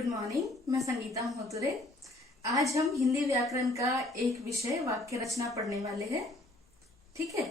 Good morning. मैं संगीता महोत्रे। आज हम हिंदी व्याकरण का एक विषय वाक्य रचना पढ़ने वाले हैं। ठीक है,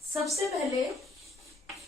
सबसे पहले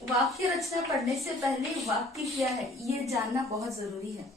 वाक्य रचना पढ़ने से पहले वाक्य क्या है ये जानना बहुत जरूरी है।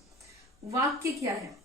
वाक्य क्या है?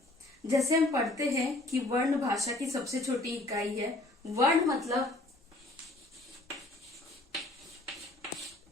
जैसे हम पढ़ते हैं कि वर्ण भाषा की सबसे छोटी इकाई है। वर्ण मतलब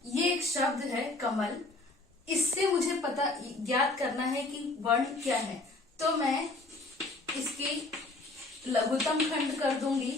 ये एक शब्द है कमल। इससे मुझे पता ज्ञात करना है कि वर्ण क्या है, तो मैं इसकी लघुत्तम खंड कर दूंगी।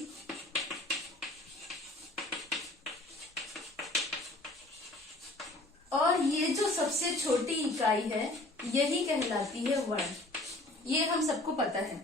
और ये जो सबसे छोटी इकाई है यही कहलाती है वर्ण। ये हम सबको पता है।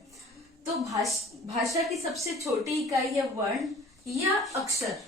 तो भाषा की सबसे छोटी इकाई है वर्ण या अक्षर।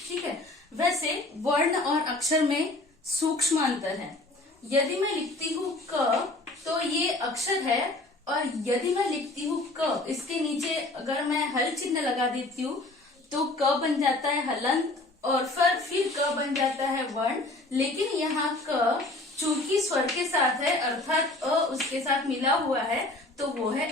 ठीक है, वैसे वर्ण और अक्षर में सूक्ष्म अंतर है। यदि मैं लिखती हूँ क तो ये अक्षर है, और यदि मैं लिखती हूँ क इसके नीचे अगर मैं हल चिन्ह लगा देती हूँ तो क बन जाता है हलंत और फिर क बन जाता है वर्ण। लेकिन यहाँ क चूंकि स्वर के साथ है अर्थात अ उसके साथ मिला हुआ है तो वो है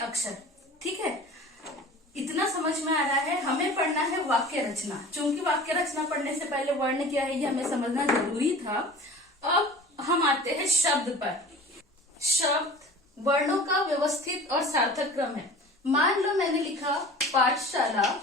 अक्षर। ठीक है, इतना समझ में आ रहा है। हमें पढ़ना है वाक्य रचना। चूंकि वाक्य रचना पढ़ने से पहले वर्ण क्या है ये हमें समझना जरूरी था। अब हम आते हैं शब्द पर। शब्द वर्णों का व्यवस्थित और सार्थक क्रम है। मान लो मैंने लिखा पाठशाला।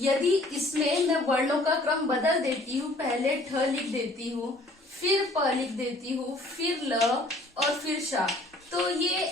यदि इसमें मैं वर्णों का क्रम बदल देती हूँ, पहले ठ लिख देती हूँ, फिर प लिख देती हूँ, फिर ल और फिर शा, तो ये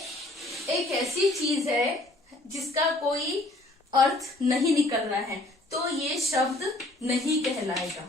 एक ऐसी चीज है जिसका कोई अर्थ नहीं निकल रहा है, तो ये शब्द नहीं कहलाएगा।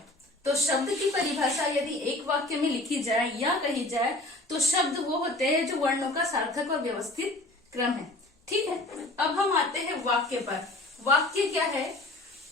तो शब्द की परिभाषा यदि एक वाक्य में लिखी जाए या कही जाए तो शब्द वो होते हैं जो वर्णों का सार्थक और व्यवस्थित क्रम है। ठीक है, अब हम आते हैं वाक्य पर। वाक्य क्या है?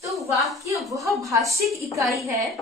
तो वाक्य वह भाषिक इकाई है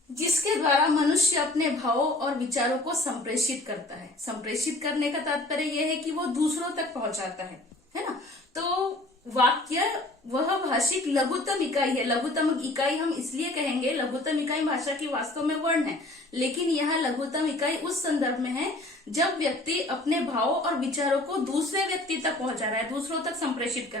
जिसके द्वारा मनुष्य अपने भावों और विचारों को संप्रेषित करता है। संप्रेषित करने का तात्पर्य यह है कि वो दूसरों तक पहुंचाता है ना। तो वाक्य वह भाषिक लघुत्तम इकाई है। लघुत्तम इकाई हम इसलिए कहेंगे, लघुत्तम इकाई भाषा की वास्तव में वर्ण है, लेकिन यहाँ लघुत्तम इकाई उस संदर्भ में है जब व्यक्ति अपने भावों और विचारों को दूसरे व्यक्ति तक पहुंचा रहा है, दूसरों तक संप्रेषित कर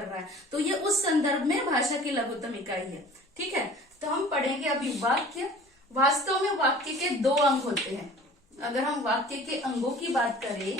रहा है, तो ये उस संदर्भ में भाषा की लघुत्तम इकाई है। ठीक है, तो हम पढ़ेंगे अभी वाक्य। वास्तव में वाक्य के दो अंग होते हैं। अगर हम वाक्य के अंगों की बात करें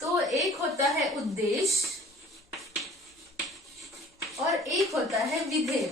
तो एक होता है उद्देश्य और एक होता है विधेय।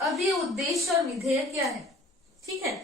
अब ये उद्देश्य और विधेय क्या है? ठीक है,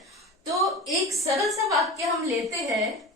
तो एक सरल सा वाक्य हम लेते हैं।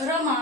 रमा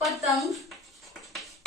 पतंग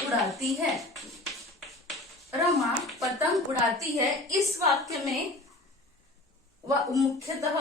उड़ाती है। रमा पतंग उड़ाती है। इस वाक्य में मुख्यतः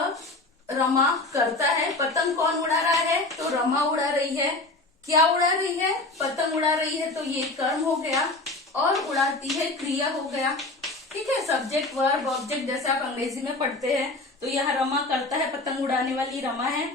रमा करता है। पतंग कौन उड़ा रहा है? तो रमा उड़ा रही है। क्या उड़ा रही है? पतंग उड़ा रही है, तो ये कर्म हो गया और उड़ाती है क्रिया हो गया। ठीक है, सब्जेक्ट वर्ब ऑब्जेक्ट जैसे आप अंग्रेजी में पढ़ते हैं। तो यह रमा करता है, पतंग उड़ाने वाली रमा है।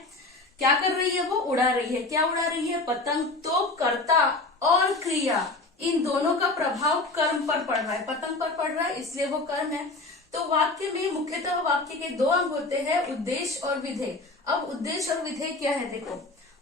क्या कर रही है? वो उड़ा रही है। क्या उड़ा रही है? पतंग। तो कर्ता और क्रिया इन दोनों का प्रभाव कर्म पर पड़ रहा है, पतंग पर पड़ रहा है, इसलिए वो कर्म है। तो वाक्य में मुख्यतः वाक्य के दो अंग होते हैं, उद्देश्य और विधेय। अब उद्देश्य और विधेय क्या है? देखो,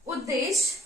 उद्देश्य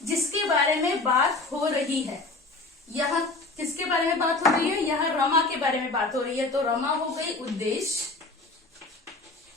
जिसके बारे में बात हो रही है। यहाँ किसके बारे में बात हो रही है? यहाँ रमा के बारे में बात हो रही है, तो रमा हो गई उद्देश्य।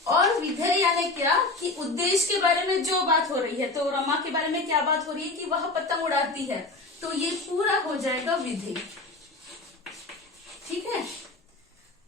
और विधेय यानी क्या कि उद्देश्य के बारे में जो बात हो रही है। तो रमा के बारे में क्या बात हो रही है कि वह पतंग उड़ाती है, तो ये पूरा हो जाएगा विधेय। ठीक है,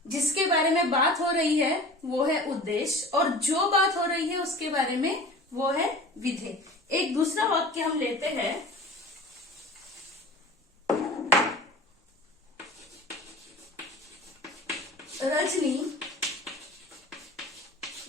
जिसके बारे में बात हो रही है वो है उद्देश्य और जो बात हो रही है उसके बारे में वो है विधेय। एक दूसरा वाक्य हम लेते हैं। रजनी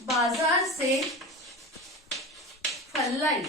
बाजार से फल लाई।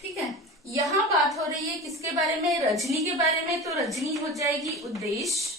ठीक है, यहाँ बात हो रही है किसके बारे में? रजनी के बारे में, तो रजनी हो जाएगी उद्देश्य।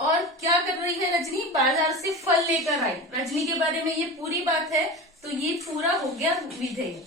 और क्या कर रही है रजनी? बाजार से फल लेकर आई। रजनी के बारे में ये पूरी बात है, तो ये पूरा हो गया विधेय।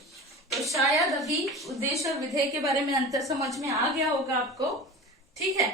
तो शायद अभी उद्देश्य और विधेय के बारे में अंतर समझ में आ गया होगा आपको। ठीक है,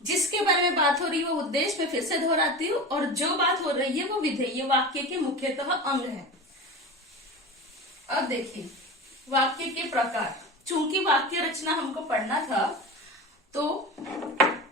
जिसके बारे में बात हो रही है वो उद्देश्य, मैं फिर से दोहराती हूँ, और जो बात हो रही है वो विधेय। ये वाक्य के मुख्यतः अंग है। अब देखिए वाक्य के प्रकार। चूंकि वाक्य रचना हमको पढ़ना था, तो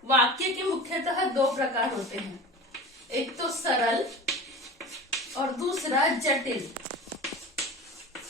वाक्य के मुख्यतः दो प्रकार होते हैं, एक तो सरल और दूसरा जटिल।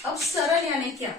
अब सरल यानी क्या?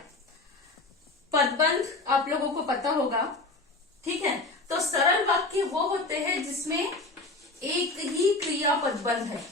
पदबंध आप लोगों को पता होगा। ठीक है, तो सरल वाक्य वो होते हैं जिसमें एक ही क्रिया पदबंध है,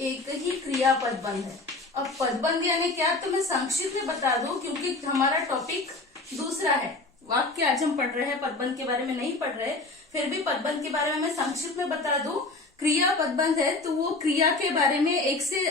एक ही क्रिया पदबंध है। अब पदबंध यानी क्या, तो मैं संक्षिप्त में बता दूं, क्योंकि हमारा टॉपिक दूसरा है। वाक्य आज हम पढ़ रहे हैं, पदबंध के बारे में नहीं पढ़ रहे, फिर भी पदबंध के बारे में मैं संक्षिप्त में बता दूं। क्रिया पदबंध है तो वो क्रिया के बारे में एक से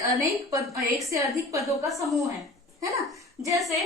अधिक पदों का समूह है ना। जैसे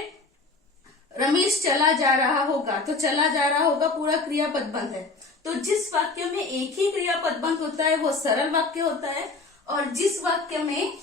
रमेश चला जा रहा होगा, तो चला जा रहा होगा पूरा क्रिया पदबंध है। तो जिस वाक्य में एक ही क्रिया पदबंध होता है वो सरल वाक्य होता है, और जिस वाक्य में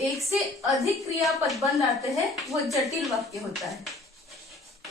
एक से अधिक क्रिया पदबंध आते हैं वो जटिल वाक्य होता है।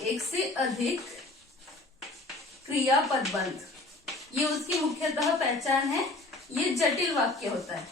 एक से अधिक क्रिया पदबंध, ये उसकी मुख्यतः पहचान है, ये जटिल वाक्य होता है।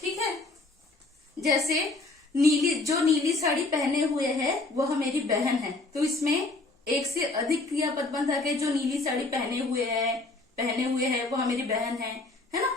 ठीक है, जैसे नीली साड़ी पहने हुए है वह मेरी बहन है, तो इसमें एक से अधिक क्रिया पदबंध आके जो नीली साड़ी पहने हुए है वह मेरी बहन है ना।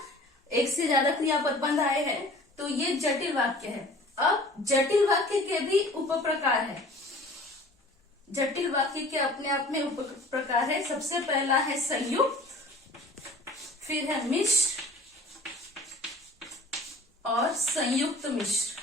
एक से ज्यादा क्रिया पदबंध आए हैं तो ये जटिल वाक्य है। अब जटिल वाक्य के भी उप प्रकार है। जटिल वाक्य के अपने आप में उप प्रकार है। सबसे पहला है संयुक्त, फिर है मिश्र और संयुक्त मिश्र।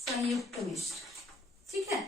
संयुक्त मिश्र, ठीक है,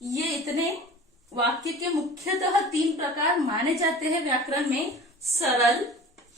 ये इतने वाक्य के मुख्यतः 3 प्रकार माने जाते हैं व्याकरण में। सरल,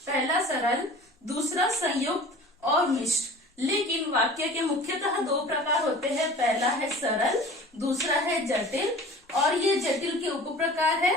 पहला सरल, दूसरा संयुक्त और मिश्र। लेकिन वाक्य के मुख्यतः 2 प्रकार होते हैं, पहला है सरल, दूसरा है जटिल। और ये जटिल के उप प्रकार है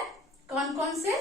कौन कौन से?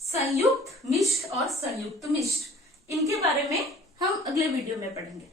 संयुक्त, मिश्र और संयुक्त मिश्र। इनके बारे में हम अगले वीडियो में पढ़ेंगे।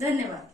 धन्यवाद।